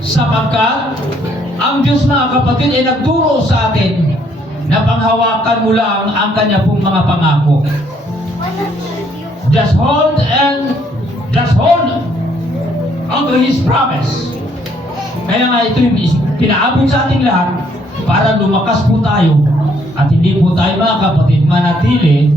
Sapagkat ang Diyos mga kapatid ay nagturo sa atin na panghawakan mo lang ang kanya pong mga pangako. Just hold onto His promise. Kaya nga ito yung pinaabot sa ating lahat para lumakas po tayo at hindi po tayo mga kapatid manatili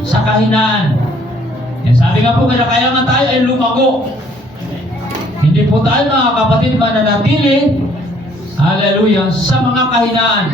sa kahinaan. Yan, sabi nga po, kaya nga tayo ay lumago. Hindi po tayo mga kapatid mananatili, hallelujah, sa mga kahinaan.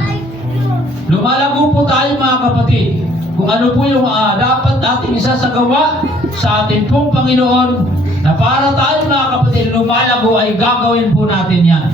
Lumalago po tayo mga kapatid. Kung ano po yung dapat ating isasagawa sa ating pong Panginoon, na para tayo mga kapatid lumalago ay gagawin po natin yan.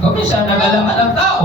Kung minsan nag-alangan ang tao.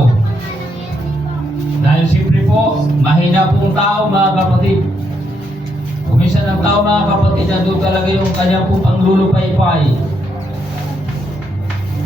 Dahil siyempre po, mahina pong tao mga kapatid. Kung minsan ang tao mga kapatid, nandun talaga yung kanyang pong panglulupay-pay.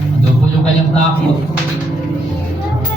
Nandun po yung kanyang takot.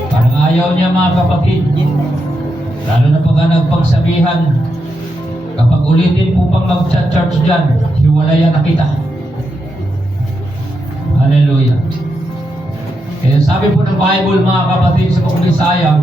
Parang ayaw niya mga kapatid. Lalo na pag nagpagsabihan, kapag ulitin po pang mag-church dyan, hiwalayan na kita. Hallelujah. Kaya sabi po ng Bible mga kapatid sa Pagkisaya,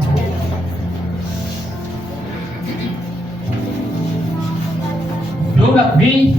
do not be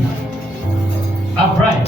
afraid.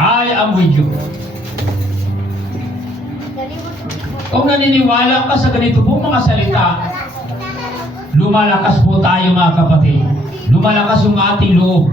I am with you. Kung naniniwala ka sa ganito po mga salita, lumalakas po tayo mga kapatid. Lumalakas yung ating loob.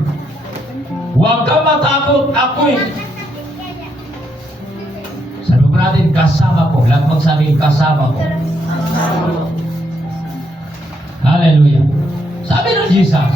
Huwag ka matakot, ako'y sabi ko natin, kasama ko. Lahat magsabi, kasama ko. Hallelujah. Sabi ng Jesus,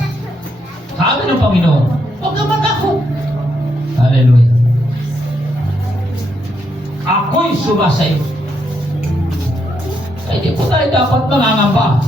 sabi ng Panginoon, huwag ka matakot. Hallelujah. Ako'y sumasayo. Ay, di po tayo dapat mangangamba.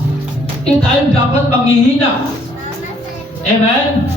Hindi tayo dapat manghihina. Amen?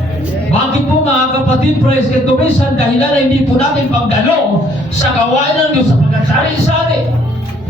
Bakit po mga kapatid, praise God, kumisan dahilan na hindi po natin pagdalo sa gawain ng Diyos sa pagkasari-sari.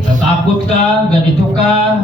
Natatakot ka, ganito ka,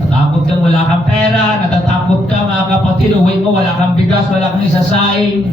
natatakot ka, wala kang pera, natatakot ka mga kapatid, uwi mo, wala kang bigas, wala kang isasaing.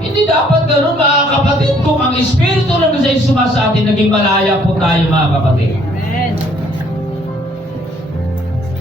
Hindi dapat ganun mga kapatid. Kung ang Espiritu ng Diyos ay sumasa atin, naging malaya po tayo mga kapatid. Amen.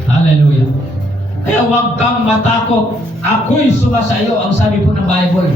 Hallelujah. Kaya huwag kang matakot. Ako'y sumasayo, ang sabi po ng Bible.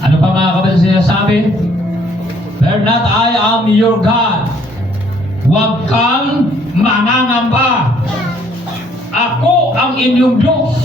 Ano pa mga kapatid sinasabi? Fear not, I am your God. Huwag kang mangangamba. Ako ang inyong Diyos.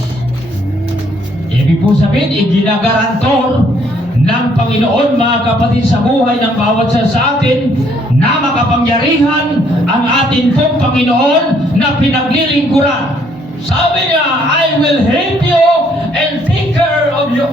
Ibig po sabihin, iginagarantor ng Panginoon, mga kapatid, sa buhay ng bawat isa sa atin, na makapangyarihan ang atin pong Panginoon na pinaglilingkuran. Sabi niya, I will help you and take care of you.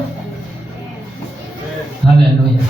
Hallelujah.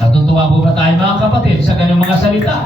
Natutuwa po ba tayo mga kapatid sa ganyung mga salita?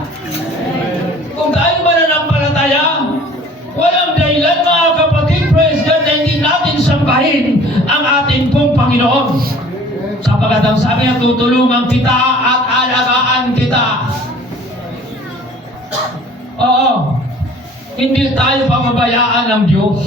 Kung tayo mananampalataya, walang dahilan mga kapatid, praise God, na hindi natin sambahin ang ating pong Panginoon. Sapagat ang sabi niya, tutulungan kita at alagaan kita. Oo, hindi tayo pababayaan ng Diyos.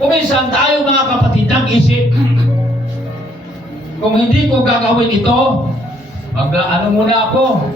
Kuminsan tayo mga kapatid nag-isip, kung hindi ko gagawin ito, ano muna ako,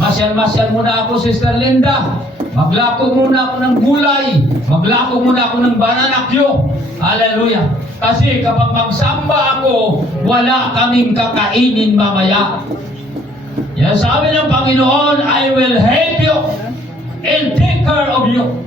masyal-masyal muna ako, Sister Linda. Maglako muna ako ng gulay. Maglako muna ako ng bananakyo. Hallelujah. Kasi kapag magsamba ako, wala kaming kakainin mamaya. Yan sabi ng Panginoon, I will help you and take care of you.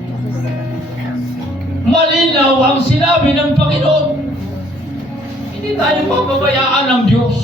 Malinaw ang sinabi ng Panginoon. Hindi tayo papabayaan ng Diyos.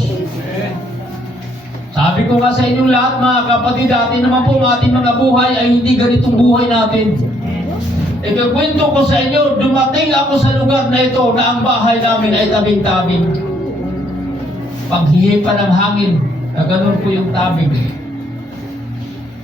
Sabi ko nga sa inyong lahat mga kapatid, dati naman po ang ating mga buhay ay hindi ganitong buhay natin. Ikakwento ko sa inyo, dumating ako sa lugar na ito na ang bahay namin ay tabing-tabing. Paghihipa ng hangin, na ganun po yung tabing.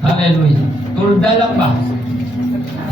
Hallelujah. Tulda lang ba?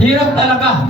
Hirap talaga.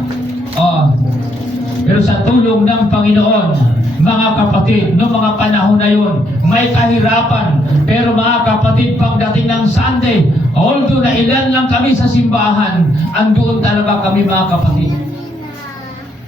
Pero sa tulong ng Panginoon, mga kapatid, noong mga panahon na yun, may kahirapan. Pero mga kapatid, pagdating ng Sunday, although na ilan lang kami sa simbahan, andoon talaga kami mga kapatid.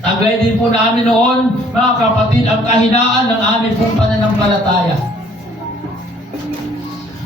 Taglay din po namin noon, mga kapatid, ang kahinaan ng aming pong pananampalataya.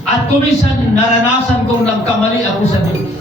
At kuminsan, naranasan kong nagkamali ako sa Diyos.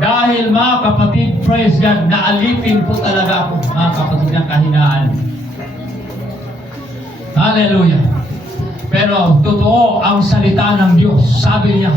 Dahil mga kapatid, praise God, naalipin po talaga ako, mga kapatid, ng kahinaan. Hallelujah. Pero totoo ang salita ng Diyos. Sabi niya,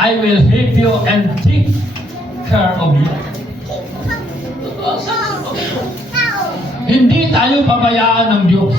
I will help you and take care of you. Totoo ang salita ng Diyos. Hindi tayo pabayaan ng Diyos.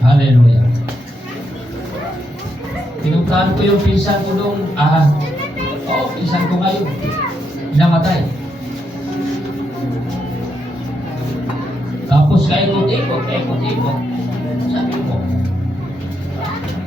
Hallelujah. Tinugtahan ko yung pinsan ko doon. Pinsan ko ngayon. Namatay. Tapos kaikot-ikot. Sabi ko,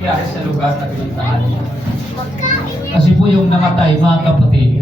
nangyari sa lugar na pinuntahan. Kasi po yung namatay, mga kapatid,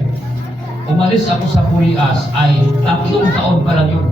umalis ako sa Purias ay 3 taon pa lang yun.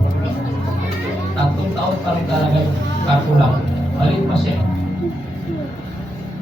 3 taon pa rin talaga yun. Kako lang. Malit pa siya.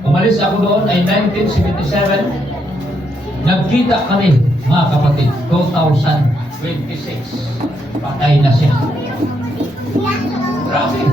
Umalis ako doon ay 1977. Nagkita kami, mga kapatid, 2026. Patay na siya. Grabe.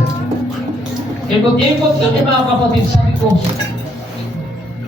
Ikot-ikot kami mga kapatid. Sabi ko,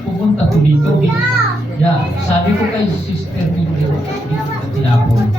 pupunta ko dito. Sabi ko kay Sister Linda, tinapon.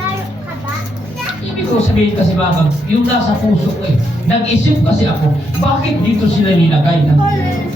Ibig ko sabihin kasi bakit, yung nasa puso ko nag-isip kasi ako, bakit dito sila nilagay?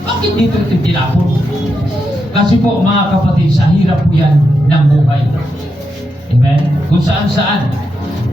Bakit dito ito tinapon? Kasi po mga kapatid, sa hirap po yan ng buhay. Amen? Kung saan-saan.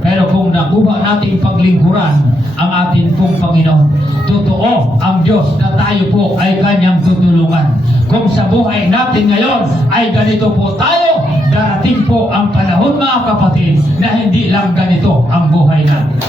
Pero kung nakuha natin paglingkuran ang ating pong Panginoon, totoo ang Diyos na tayo po ay Kanyang tutulungan. Kung sa buhay natin ngayon ay ganito po tayo, darating po ang panahon mga kapatid na hindi lang ganito ang buhay natin.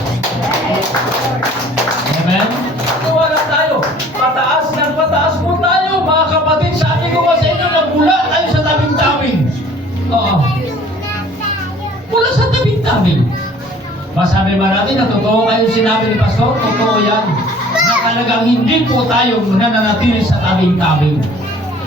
Amen? Wala tayo. Pataas ng pataas po tayo mga kapatid. Sabi ko sa inyo, nagmula tayo sa tabing-tabing. Mula sa tabing-tabing. Masabi ba natin na totoo kayo sinabi ni Pastor? Totoo yan. Na talagang hindi po tayo nananatili sa tabing-tabing.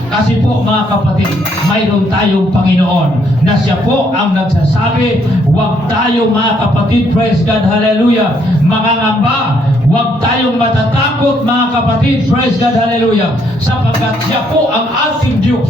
Kasi po mga kapatid, mayroon tayong Panginoon na siya po ang nagsasabi, huwag tayo mga kapatid, praise God, hallelujah, mangangamba, huwag tayong matatakot mga kapatid, praise God, hallelujah, sapagkat siya po ang ating Diyos.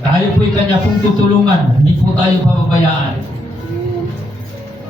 Tayo po'y kanya pong tutulungan, hindi po tayo pababayaan.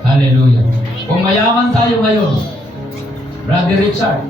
Hallelujah. Kung mayaman tayo ngayon, Brother Richard,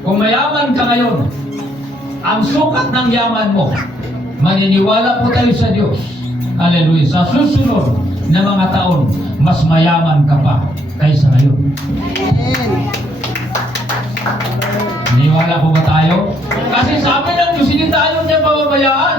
kung mayaman ka ngayon, ang sukat ng yaman mo, maniniwala po tayo sa Diyos. Hallelujah. Sa susunod na mga taon, mas mayaman ka pa kaysa ngayon. Amen. Niniwala po ba tayo? Kasi sabi ng Diyos, hindi tayo niya pababayaan.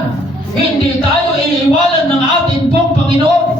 Hindi tayo iiwanan ng ating pong Panginoon.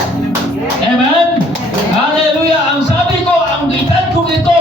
Amen? Hallelujah! Ang sabi ko, ang edad kong ito,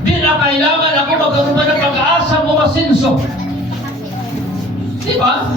di na kailangan ako magkaroon ng pag-aasa mo masinso. Di ba?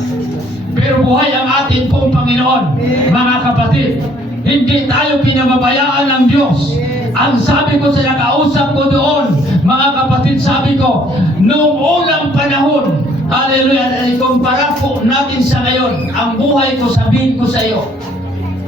Pero buhay ang ating pong Panginoon, mga kapatid. Hindi tayo pinababayaan ng Diyos. Ang sabi ko sa nakausap ko doon, mga kapatid, sabi ko, noong unang panahon, hallelujah, ikumpara po natin sa ngayon, ang buhay ko, sabihin ko sa iyo,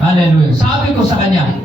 hallelujah, sabi ko sa kanya,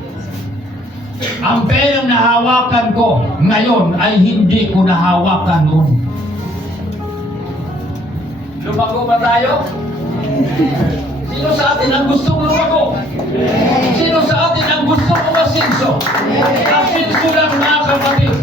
ang perang nahawakan ko ngayon ay hindi ko nahawakan noon. Lumago ba tayo? Sino sa atin ang gustong lumago? Sino sa atin ang gustong umasinso? Asinso lang mga kapatid.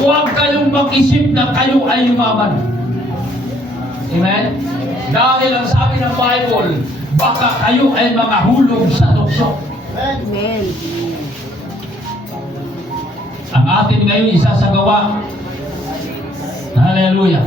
Huwag kayong mag-isip na kayo ay yumaman. Amen? Dahil ang sabi ng Bible, baka kayo ay mga hulog sa tukso. Amen. Ang atin ngayon isasagawa, hallelujah,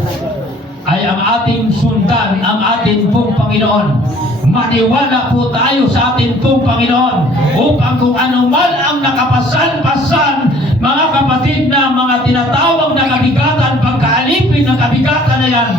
ay ang ating sundan, ang ating pong Panginoon. Maniwala po tayo sa ating pong Panginoon upang kung ano man ang nakapasan-pasan, mga kapatid, na mga tinatawag na kabigatan, pagkaalipin ng kabigatan na yan,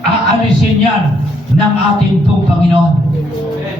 aalisin yan ng ating pong Panginoon.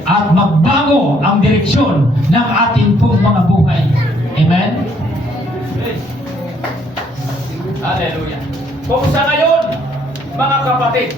At magbago ang direksyon ng ating pong mga buhay. Amen? Hallelujah. Kung sa ngayon, mga kapatid,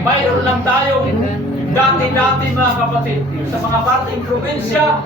mayroon lang tayo dati-dati mga kapatid sa mga parting probinsya,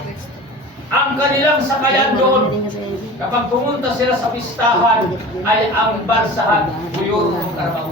ang kanilang sakayan doon kapag pumunta sila sa pistahan ay ang barsahan, buyor ng karabaw.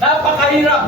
Napakahirap.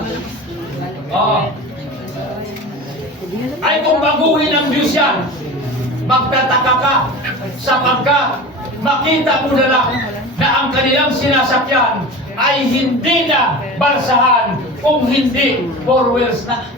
Ay kung baguhin ng Diyos yan, magtataka ka sapagkat makita mo na lang na ang kanilang sinasakyan ay hindi na barsahan, kung hindi four wheels na.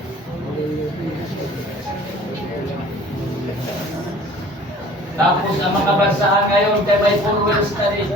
Tapos ang mga barsahan ngayon kay may four wheels na rin.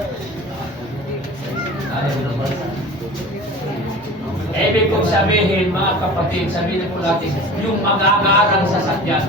Ibig kong sabihin, mga kapatid, sabihin ko natin, yung mag-agarang sasakyan.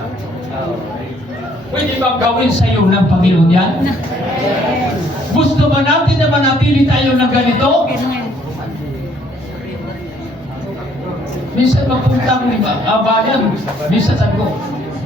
Pwede bang gawin sa iyo ng Panginoon yan? Gusto ba natin na manatili tayo ng ganito? Minsan magpuntang bayan, minsan sabi ko,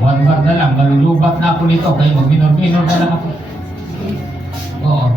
one bar na lang, malulubat na ako nito, kaya mag-minor-minor na lang ako. Oo.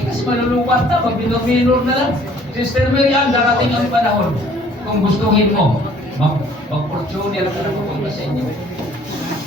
Kasi malulubat na, mag-minor-minor na lang. Sister Marian, darating ang panahon, kung gustuhin mo, mag-fortuner ka na pupunta sa inyo.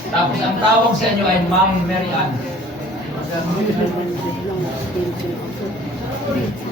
Tapos ang tawag sa inyo ay Ma'am Marian.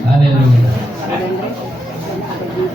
Hallelujah.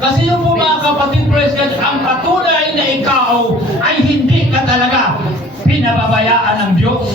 Kasi yung po mga kapatid, praise God, ang patunay na ikaw ay hindi ka talaga pinababayaan ng Diyos.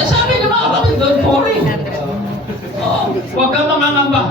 Sabi ng mga kapatid, don't worry. Huwag kang mangangamba.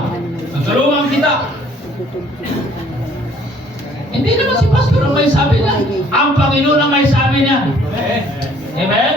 Tulungan kita. Hindi naman si Pastor ang may sabi niya. Ang Panginoon ang may sabi niya. Amen?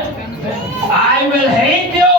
I will hate you.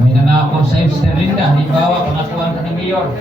May nangako sa Sister Linda, halimbawa, pangakuan ka ng mayor.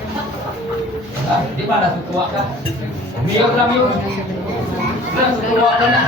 Di ba, natutuwa ka? Mayor lang yun. Natutuwa ka na.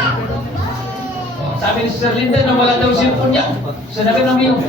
Sabi ni Sister Linda na wala daw cellphone niya. Sanabi ng mayor.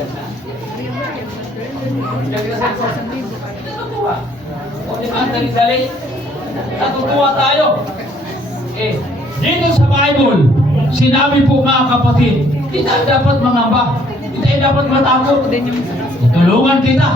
Natutuwa. O di ba, dali-dali. Natutuwa tayo. Dito sa Bible, sinabi po mga kapatid, Hindi tayo dapat mangamba. Hindi tayo dapat matakot. Tulungan kita.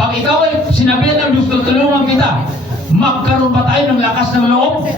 Pag ikaw ay sinabihan ng Diyos, tulungan kita, magkaroon ba tayo ng lakas ng loob?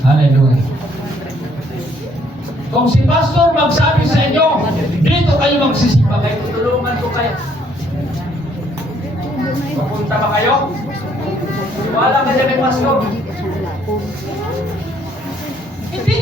Hallelujah. Kung si pastor magsabi sa inyo, dito kayo magsisimba kayo, tutulungan ko kayo. Pupunta ba kayo? Wala ka dyan kay pastor. Hindi.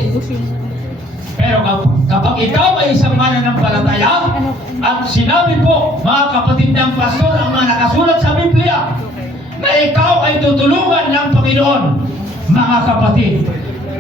Pero kapag ikaw ay isang mananampalataya, at sinabi po, mga kapatid ng pastor, ang mga nakasulat sa Biblia, na ikaw ay tutulungan ng Panginoon, mga kapatid,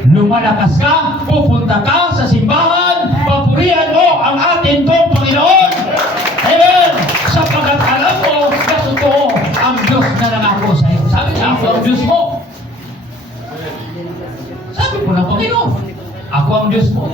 lumalakas ka, pupunta ka sa simbahan, papurihan mo ang atin pong Panginoon. Amen! Sapagkat alam mo na totoo ang Diyos na nangako sa iyo. Sabi niya, ako ang Diyos mo. Sabi po ng Panginoon, ako ang Diyos mo.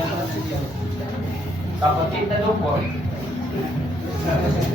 Kapatid na doon po,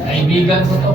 kaibigan ko to.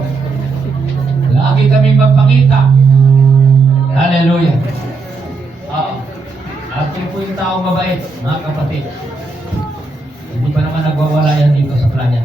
Lagi kaming magpakita. Hallelujah. At yun po yung taong mabait, mga kapatid. Hindi pa naman nagwawala yan dito sa playa.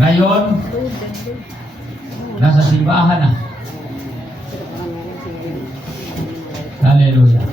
Ngayon, nasa simbahan na. Hallelujah.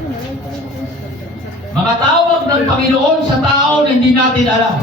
Mga tawag ng Panginoon sa tao na hindi natin alam.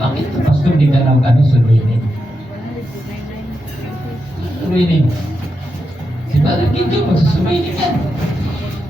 Bakit? Pastor, hindi ka lang kami suluinin. Suluinin. Si Brother Gideon, magsasuluinin yan.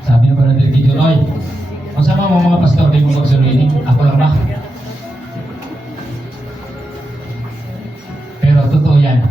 Sabi ng Brother Gideon, oy, masama mo mga pastor, di mo magsuluinin. Ako lang ba? Pero totoo yan.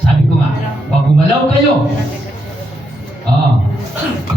Sabi ko nga, pag gumalaw kayo,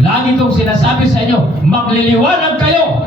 lagi kong sinasabi sa inyo, magliliwanag kayo.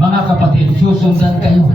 Mga kapatid, susundan kayo.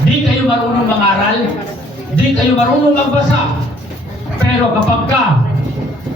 Di kayo marunong mangaral, di kayo marunong magbasa. Pero kapag ka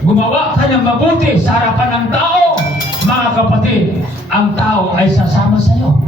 gumawa ka ng mabuti sa harapan ng tao, mga kapatid, ang tao ay sasama sa iyo.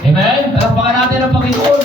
Amen? Palakpakan natin ang Panginoon.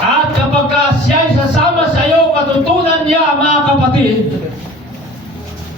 At kapag ka siya ay sasama sa iyo, matutunan niya, mga kapatid,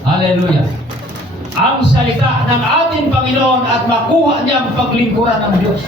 hallelujah, ang salita ng ating Panginoon at makuha niya ang paglingkuran ng Diyos.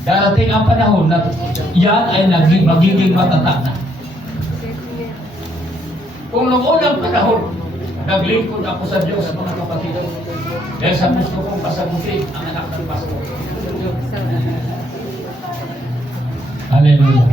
Darating ang panahon na yan ay magiging matatag na. Kung noong unang panahon, naglingkod ako sa Diyos, mga kapatid, dahil sa gusto kong pasagutin ang anak ng pastor. Hallelujah.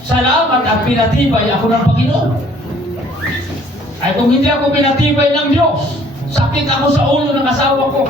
Salamat at pinatibay ako ng Panginoon. Ay kung hindi ako pinatibay ng Diyos, sakit ako sa ulo ng asawa ko.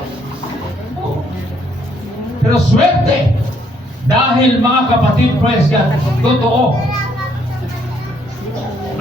Pero swerte, dahil mga kapatid, praise God, totoo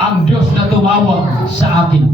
ang Diyos na tumawag sa akin.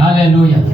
Hallelujah.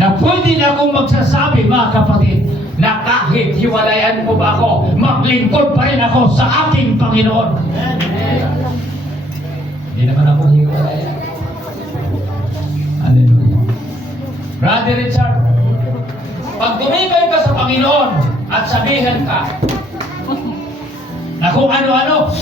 Na pwede na akong magsasabi, mga kapatid, na kahit hiwalayan ko ba ako, maglingkod pa rin ako sa aking Panginoon. Hindi naman ako hiwalayan. Hallelujah. Brother Richard, pag tumibay ka sa Panginoon at sabihin ka na kung ano-ano,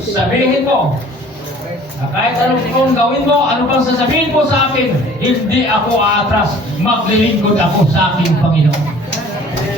sabihin mo, kahit anong kung gawin mo, ano bang sasabihin mo sa akin, hindi ako aatras, maglilingkod ako sa aking Panginoon.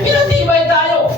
Pinatibay tayo,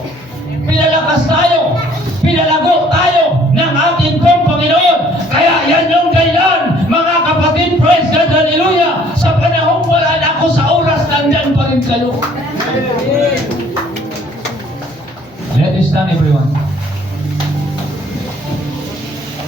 pinalakas tayo, pinalago tayo ng ating pong Panginoon. Kaya yan yung kailan, mga kapatid, praise God, hallelujah, sa panahong wala na ako sa oras, nandyan pa rin kayo. Let us stand, everyone.